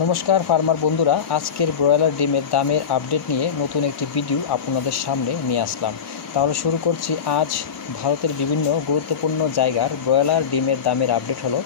নমস্কার ফার্মার বন্ধুরা, আজকের ব্রয়লার ডিমের দামের আপডেট নিয়ে নতুন একটি ভিডিও আপনাদের সামনে নিয়ে আসলাম। তাহলে শুরু করছি। আজ ভারতের বিভিন্ন গুরুত্বপূর্ণ জায়গার ব্রয়লার ডিমের দামের আপডেট হলো।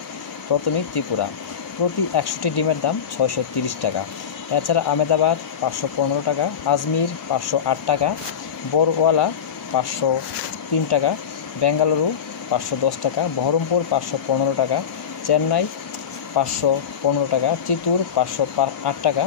প্রথমেই ত্রিপুরা, প্রতি 100টি ডিমের দাম 630 টাকা। এছাড়া আহমেদাবাদ 515 টাকা, আজমির 508 টাকা, বড়ওয়ালা 503 টাকা, বেঙ্গালুরু 510 টাকা, বহরমপুর 515 টাকা, চেন্নাই 515 টাকা, চিত্তুর 508 টাকা,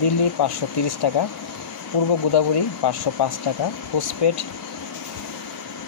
দিল্লি 530 টাকা, পূর্ব গোদাবরী 505 টাকা, হোসপেট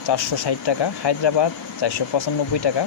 460 টাকা, হায়দ্রাবাদ 495 টাকা,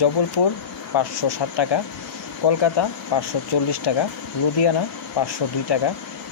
জবলপুর 560 টাকা, কলকাতা 540 টাকা, লুধিয়ানা 502 টাকা,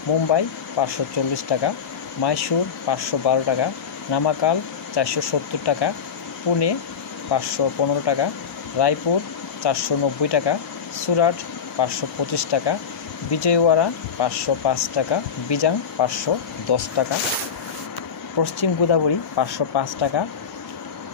মুম্বাই 540 টাকা, মাইসুর 512 টাকা, নামাকাল 470 টাকা, পুনে 515 টাকা, রায়পুর 490 টাকা, সুরাট 525 টাকা, বিজয়ওয়াড়া 505 টাকা, বিজাং 510 টাকা, পশ্চিম গোদাবরী 505 টাকা,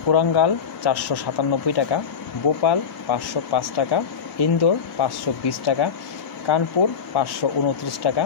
কোরাঙ্গাল 497 টাকা, ভোপাল 505 টাকা, ইন্দোর 520 টাকা, কানপুর 529 টাকা,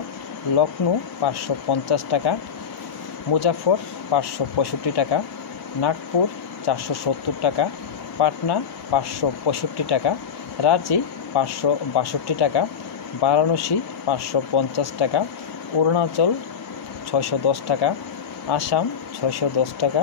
লখনউ 550 টাকা, মুজাফর 565 টাকা, নাগপুর 470 টাকা, পাটনা 565 টাকা, রাঁচি 562 টাকা, বারাণসী 550 টাকা, অরুণাচল 610 টাকা, আসাম 610 টাকা,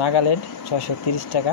নাগাল্যান্ড 630 টাকা,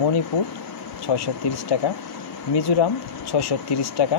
মণিপুর 630 টাকা, মিজোরাম 630 টাকা,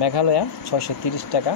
মেঘালয় 630 টাকা,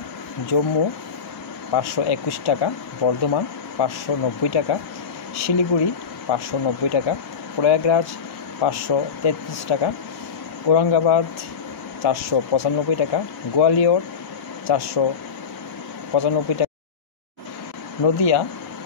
জম্মু 521 টাকা, বর্ধমান 590 টাকা, শিলিগুড়ি 590 টাকা, প্রয়াগরাজ 533 টাকা, ঔরঙ্গাবাদ 495 টাকা, গোয়ালিয়র 495 টাকা, নদিয়া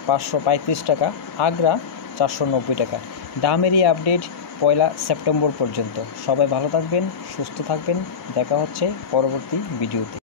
535 টাকা, আগ্রা 490 টাকা। দামের এই আপডেট 1 সেপ্টেম্বর পর্যন্ত। সবাই ভালো থাকবেন, সুস্থ থাকবেন। দেখা হচ্ছে পরবর্তী ভিডিওতে।